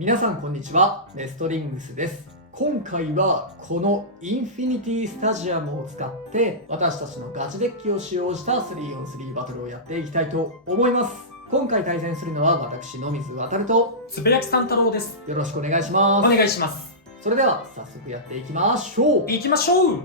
皆さんこんにちは、レストリングスです。今回はこのインフィニティスタジアムを使って私たちのガチデッキを使用した 3on3 バトルをやっていきたいと思います。今回対戦するのは私野水航とつぶやきさん太郎です。よろしくお願いします。お願いします。それでは早速やっていきましょう。行きましょう。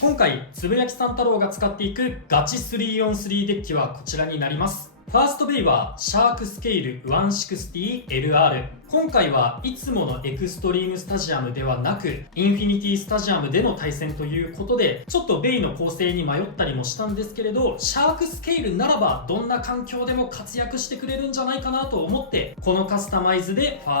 今回つぶやきさん太郎が使っていくガチ 3on3 デッキはこちらになります。ファーストベイはシャークスケール 160LR。 今回はいつものエクストリームスタジアムではなくインフィニティスタジアムでの対戦ということで、ちょっとベイの構成に迷ったりもしたんですけれど、シャークスケールならばどんな環境でも活躍してくれるんじゃないかなと思って、このカスタマイズでファ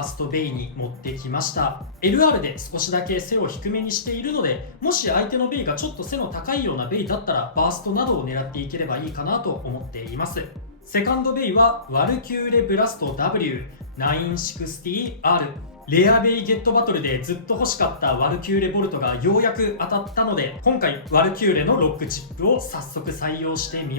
ーストベイに持ってきました。 LR で少しだけ背を低めにしているので、もし相手のベイがちょっと背の高いようなベイだったらバーストなどを狙っていければいいかなと思っています。セカンドベイはワルキューレブラスト W960R。 レアベイゲットバトルでずっと欲しかったワルキューレボルトがようやく当たったので、今回ワルキューレのロックチップを早速採用してみ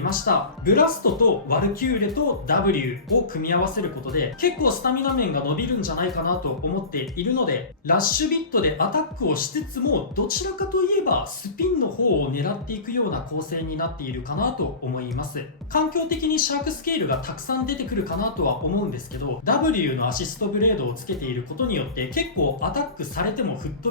ました。ブラストとワルキューレと W を組み合わせることで結構スタミナ面が伸びるんじゃないかなと思っているので、ラッシュビットでアタックをしつつもどちらかといえばスピンの方を狙っていくような構成になっているかなと思います。環境的にシャークスケールがたくさん出てくるかなとは思うんですけど、 W のアシストブレードをつけていることによって結構アタックされても吹っ飛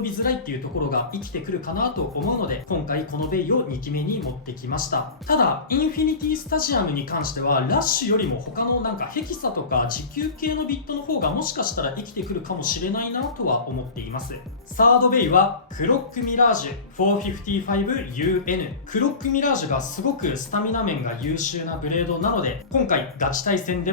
びづらいっていうところが生きてくるかなと思うので、今回このベイを2機目に持ってきました。ただインフィニティスタジアムに関してはラッシュよりも他のヘキサとか持久系のビットの方がもしかしたら生きてくるかもしれないなとは思っています。サードベイはクロックミラージュ 455UN。 クロックミラージュがすごくスタミナ面が優秀なブレードなので、今回ガチ対戦で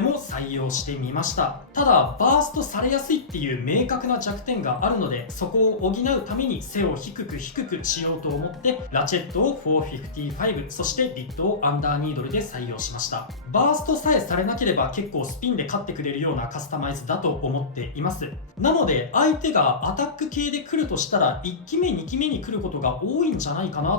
も採用してみました。ただバーストされやすいっていう明確な弱点があるので、そこを補うために背を低くしようと思ってラチェットを455、そしてビットをアンダーニードルで採用しました。バーストさえされなければ結構スピンで勝ってくれるようなカスタマイズだと思っています。なので相手がアタック系で来るとしたら1機目2機目に来ることが多いんじゃないかな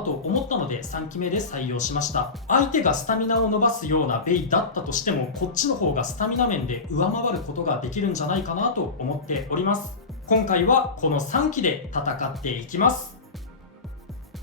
と思ったので3機目で採用しました。相手がスタミナを伸ばすようなベイだったとしても、こっちの方がスタミナ面で上回ることができるんじゃないかなと思っております。今回はこの3機で戦っていきます。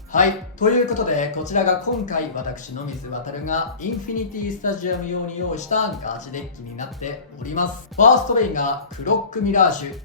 はい、ということでこちらが今回私野水航がインフィニティスタジアム用に用意したガチデッキになっております。ファーストベイがクロックミラージュ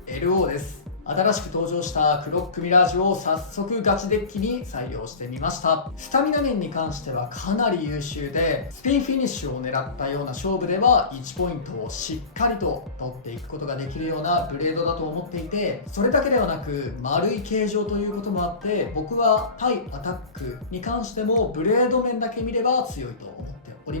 455LO です。新しく登場したクロックミラージュを早速ガチデッキに採用してみました。スタミナ面に関してはかなり優秀で、スピンフィニッシュを狙ったような勝負では1ポイントをしっかりと取っていくことができるようなブレードだと思っていて、それだけではなく丸い形状ということもあって、僕は対アタックに関してもブレード面だけ見れば強いと思っており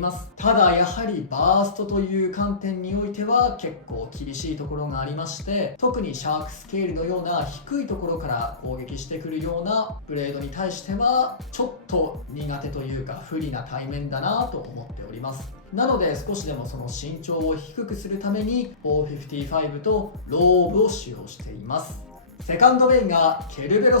ます。ただやはりバーストという観点においては結構厳しいところがありまして、特にシャークスケールのような低いところから攻撃してくるようなブレードに対してはちょっと苦手というか不利な対面だなと思っております。なので少しでもその身長を低くするために455とローブを使用しています。セカンドベイがケルベロ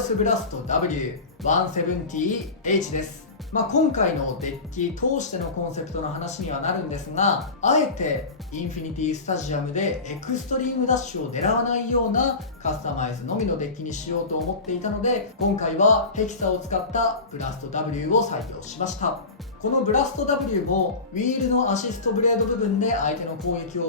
スブラスト W170H です。今回のデッキ通してのコンセプトの話にはなるんですが、あえてインフィニティスタジアムでエクストリームダッシュを狙わないようなカスタマイズのみのデッキにしようと思っていたので、今回はヘキサを使ったブラスト W を採用しました。このブラスト W もウィールのアシストブレード部分で相手の攻撃を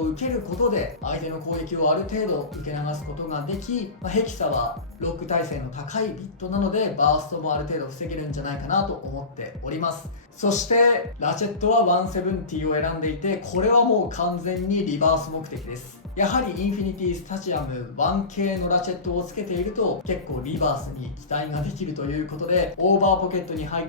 受けることで相手の攻撃をある程度受け流すことができ、ヘキサはロック耐性の高いビットなのでバーストもある程度防げるんじゃないかなと思っております。そしてラチェットは170を選んでいて、これはもう完全にリバース目的です。やはりインフィニティスタジアム 1K のラチェットをつけていると結構リバースに期待ができるということで、オーバーポケットに入っ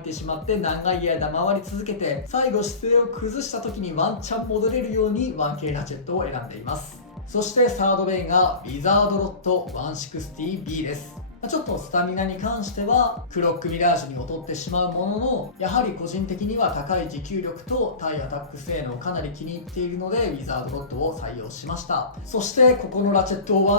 てしまって長い間回り続けて最後姿勢を崩した時にワンチャン戻れるように 1K ラチェットを選んでいます。そしてサードベイがウィザードロット 160B です。ちょっとスタミナに関してはクロックミラージュに劣ってしまうものの、やはり個人的には高い持久力と対アタック性能をかなり気に入っているのでウィザードロットを採用しました。そしてここのラチェットを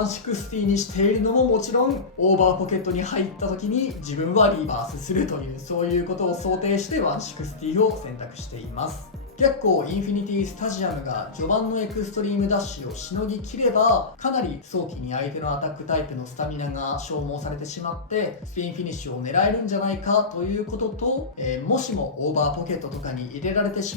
160にしているのももちろんオーバーポケットに入った時に自分はリバースするという、そういうことを想定して160を選択しています。結構インフィニティスタジアムが序盤のエクストリームダッシュをしのぎきればかなり早期に相手のアタックタイプのスタミナが消耗されてしまってスピンフィニッシュを狙えるんじゃないかということと、もしもオーバーポケットとかに入れられてし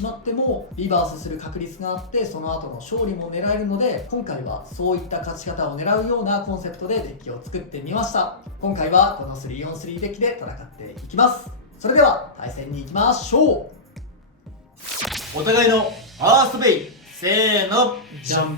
まってもリバースする確率があってその後の勝利も狙えるので、今回はそういった勝ち方を狙うようなコンセプトでデッキを作ってみました。今回はこの 3on3 デッキで戦っていきます。それでは対戦に行きましょう。お互いのファーストベイ、せーの、じゃん。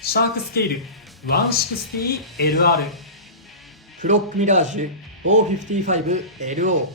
シャークスケール 160LR。 クロックミラージュ 455LO。 フ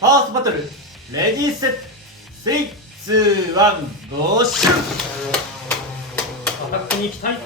ァーストバトル、レディーセット、3、2、1、ゴーシュアタックに行きたい。と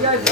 りあえず危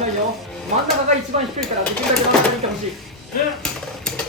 ないよ真ん中が一番低いからできるだけ真ん中にいてほしい。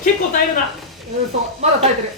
結構耐えるな。そうまだ耐えてる。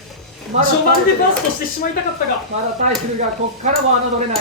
序盤でバーストしてしまいたかったが、まだ耐えてるがこっからは侮れない。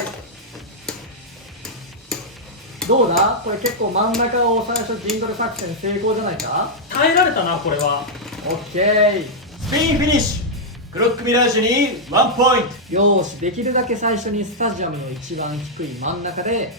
どうだこれ結構真ん中を最初ジングル作戦成功じゃないか。耐えられたなこれは。オッケー。スピンフィニッシュ、クロックミラージュに1ポイント。よーし、できるだけ最初にスタジアムの一番低い真ん中で、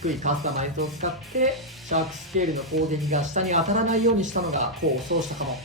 低いカスタマイズを使ってシャークスケールの攻撃が下に当たらないようにしたのが功を奏したかも。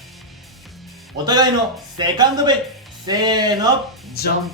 お互いのセカンドベイ、せーの、じゃん。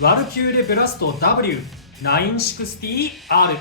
ワルキューレブラスト W960R。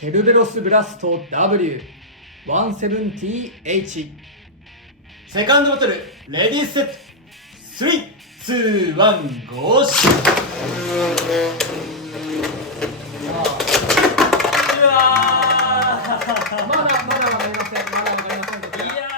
ケルベロスブラスト W170H。 セカンドバトル、レディーセット、3、2、1、ゴーシュうわまだわかりません。いや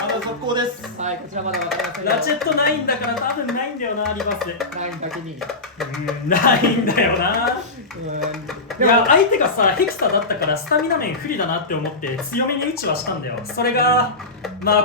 まだ速攻です。はい、こちらまだわかりませんよ。ラチェットないんだから多分ないんだよな、リバースで。ラインだけに。ないんだよな。いでもや、相手がさヘキサだったからスタミナ面不利だなって思って強めに打ちはしたんだよ。それが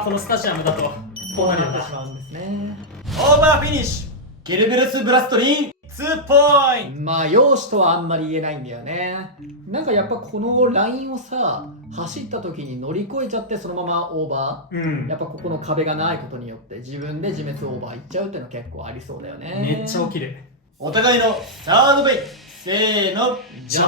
このスタジアムだとこうなるよなってしな。まうんですね。オーバーフィニッシュ、ケルベロスブラストに2ポイント。容姿とはあんまり言えないんだよね。なんかやっぱこのラインをさ走った時に乗り越えちゃってそのままオーバー、やっぱここの壁がないことによって自分で自滅オーバーいっちゃうっていうのは結構ありそうだよね。めっちゃ起きる。お互いのサードベイ、せーの、じゃ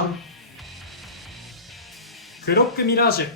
ん。クロックミラージュ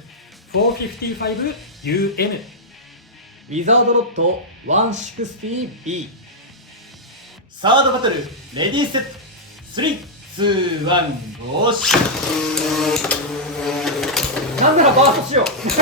455UN。 ウィザードロット 160B。 サードバトル、レディーセット、3、2、1、ゴーシュなんならバーストしよう。ス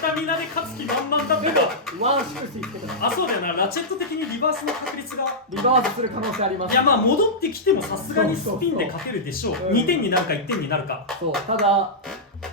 タミナで勝つ気満々だったが160つけた。あ、そうだよな。ラチェット的にリバースの確率がリバースする可能性あります。いや戻ってきてもさすがにスピンで勝てるでしょう。そう2点になるか1点になるか。そう、ただ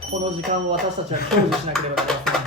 この時間を私たちは享受しなければなりません。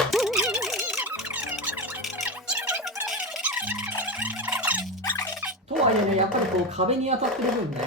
とはいえね、やっぱりこう壁に当たってる分ね、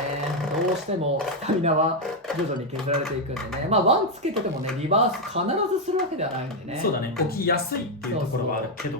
どうしてもスタミナは徐々に削られていくんでね、ワンつけててもね、リバース必ずするわけではないんでね。そうだね、起きやすいっていうところはあるけど、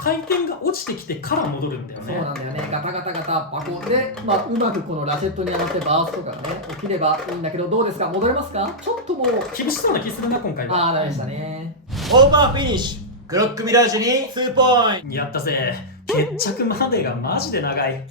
回転が落ちてきてから戻るんだよね。そうなんだよね、ガタガタガタバコで、うまくこのラチェットに当たってバーストがね、起きればいいんだけど、どうですか、戻れますか。ちょっともう厳しそうな気するな今回は。ダメでしたね。オーバーフィニッシュ、クロックミラージュに2ポイント。やったぜ。決着までがマジで長い。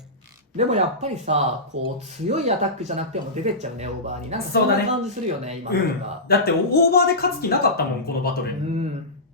でもやっぱりさ、こう強いアタックじゃなくても出てっちゃうね、オーバーに。なんかそんな感じするよね、今のとか。だってオーバーで勝つ気なかったもんこのバトル。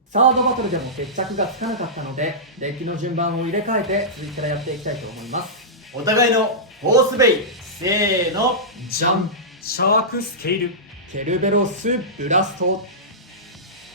サードバトルでも決着がつかなかったので、デッキの順番を入れ替えて続きからやっていきたいと思います。お互いのフォースベイ、せーの、じゃん。シャークスケールケルベロスブラスト。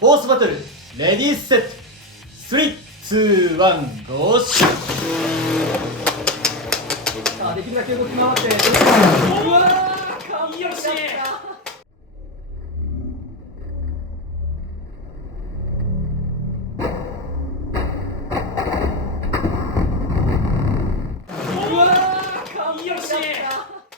フォースバトル、レディーセット、3、2、1、ゴーシュさあ、できるだけ動き回って。うわー、よし。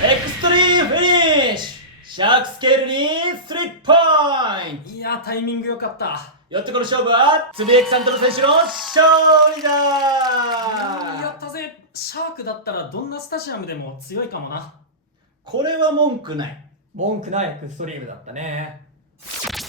エクストリームフィニッシュ、シャークスケールに3ポイント。いやタイミング良かった。よってこの勝負はつぶやきさんとの選手の勝利だやったぜ。シャークだったらどんなスタジアムでも強いかもな。これは文句ない。文句ないエクストリームだったね。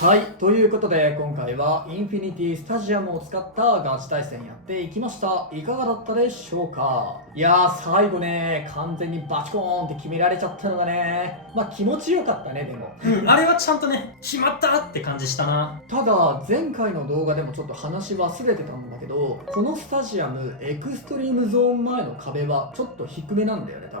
はい、ということで今回はインフィニティスタジアムを使ったガチ対戦やっていきました。いかがだったでしょうか。いやー最後ね完全にバチコーンって決められちゃったのがね、まあ気持ちよかったね。でもあれはちゃんとね決まったって感じしたな。ただ前回の動画でもちょっと話し忘れてたんだけど、このスタジアムエクストリームゾーン前の壁はちょっと低めなんだよね多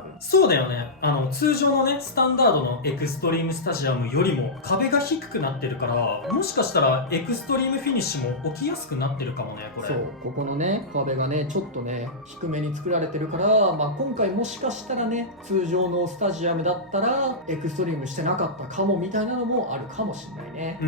分。そうだよね。通常のねスタンダードのエクストリームスタジアムよりも壁が低くなってるから、もしかしたらエクストリームフィニッシュも起きやすくなってるかもねこれ。そう、ここのね壁がねちょっとね低めに作られてるから、まあ、今回もしかしたらね通常のスタジアムだったらエクストリームしてなかったかもみたいなのもあるかもしれないね。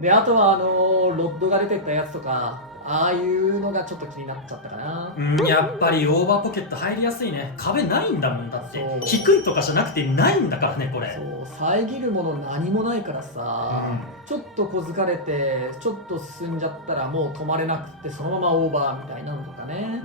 であとはロッドが出てったやつとかああいうのがちょっと気になっちゃったかな。やっぱりオーバーポケット入りやすいね。壁ないんだもん。だってそう低いとかじゃなくてないんだからねこれ。そう遮るもの何もないからさ、ちょっと小づかれてちょっと進んじゃったらもう止まれなくってそのままオーバーみたいなのとかね、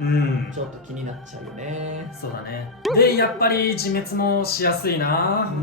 ちょっと気になっちゃうよね。そうだね。でやっぱり自滅もしやすいな。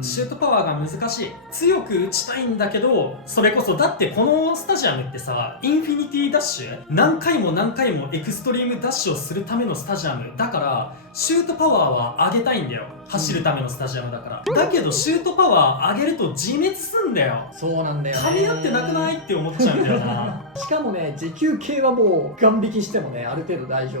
シュートパワーが難しい。強く打ちたいんだけど、それこそだってこのスタジアムってさ、インフィニティダッシュ何回も何回もエクストリームダッシュをするためのスタジアムだから、シュートパワーは上げたいんだよ。走るためのスタジアムだから。だけどシュートパワー上げると自滅すんだよ。そうなんだよね。噛み合ってなくないって思っちゃうんだよな。しかもね持久系はもうガン引きしてもねある程度大丈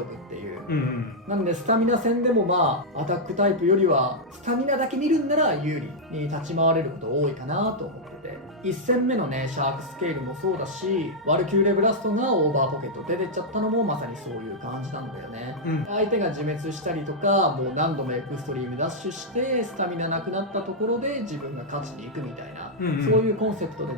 夫っていう、なんでスタミナ戦でもまあアタックタイプよりはスタミナだけ見るんなら有利に立ち回れること多いかなと思ってて、1戦目のねシャークスケールもそうだし、ワルキューレブラストがオーバーポケット出てっちゃったのもまさにそういう感じなんだよね。相手が自滅したりとかもう何度もエクストリームダッシュしてスタミナなくなったところで自分が勝ちに行くみたいな、そういうコンセプトで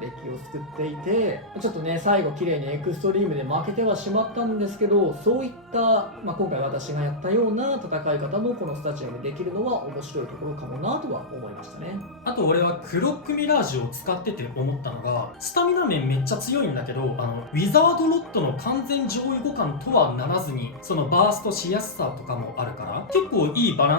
デッキを作っていて、ちょっとね最後綺麗にエクストリームで負けてはしまったんですけど、そういった、今回私がやったような戦い方もこのスタジアムでできるのは面白いところかもなとは思いましたね。あと俺はクロックミラージュを使ってて思ったのが、スタミナ面めっちゃ強いんだけど、ウィザードロットの完全上位互換とはならずに、そのバーストしやすさとかもあるから結構いいバラ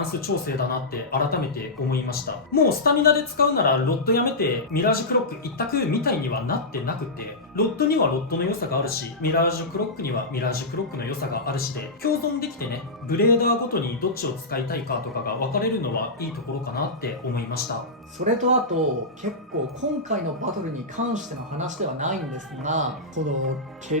ンス調整だなって改めて思いました。もうスタミナで使うならロッドやめてミラージュクロック一択みたいにはなってなくて、ロッドにはロッドの良さがあるし、ミラージュクロックにはミラージュクロックの良さがあるしで共存できてね、ブレーダーごとにどっちを使いたいかとかが分かれるのはいいところかなって思いました。それとあと結構今回のバトルに関しての話ではないんですが、このケ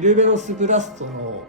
ルベロスブラストの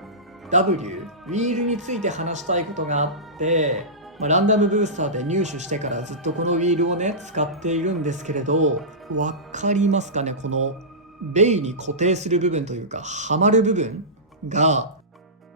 W ウィールについて話したいことがあって、ランダムブースターで入手してからずっとこのウィールをね使っているんですけれど、分かりますかね、このベイに固定する部分というかはまる部分が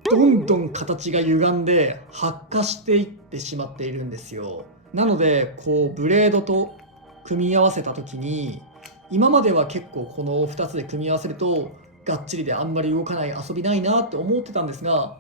どんどん形が歪んで発火していってしまっているんですよ。なのでこうブレードと組み合わせた時に、今までは結構この2つで組み合わせるとがっちりであんまり動かない遊びないなって思ってたんですが、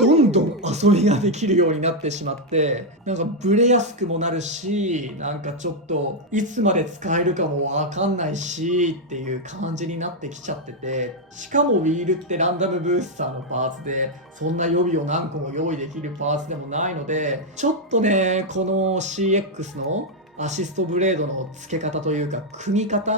どんどん遊びができるようになってしまって、なんかブレやすくもなるし、なんかちょっといつまで使えるかもわかんないしっていう感じになってきちゃってて、しかもウィールってランダムブースターのパーツでそんな予備を何個も用意できるパーツでもないので、ちょっとねこの CX のアシストブレードの付け方というか組み方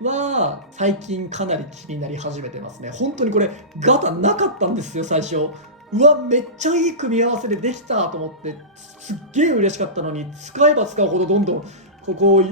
は最近かなり気になり始めてますね。本当にこれガタなかったんですよ最初。うわめっちゃいい組み合わせでできたと思ってすっげえ嬉しかったのに、使えば使うほどどんどんここ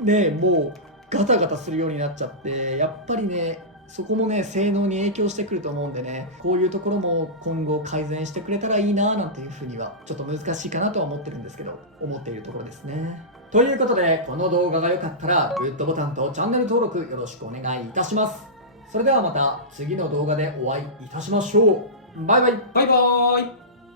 ねもうガタガタするようになっちゃって、やっぱりねそこもね性能に影響してくると思うんでね、こういうところも今後改善してくれたらいいななんていうふうにはちょっと難しいかなとは思ってるんですけど、思っているところですね。ということでこの動画が良かったらグッドボタンとチャンネル登録よろしくお願いいたします。それではまた次の動画でお会いいたしましょう。バイバイ。バイバーイ。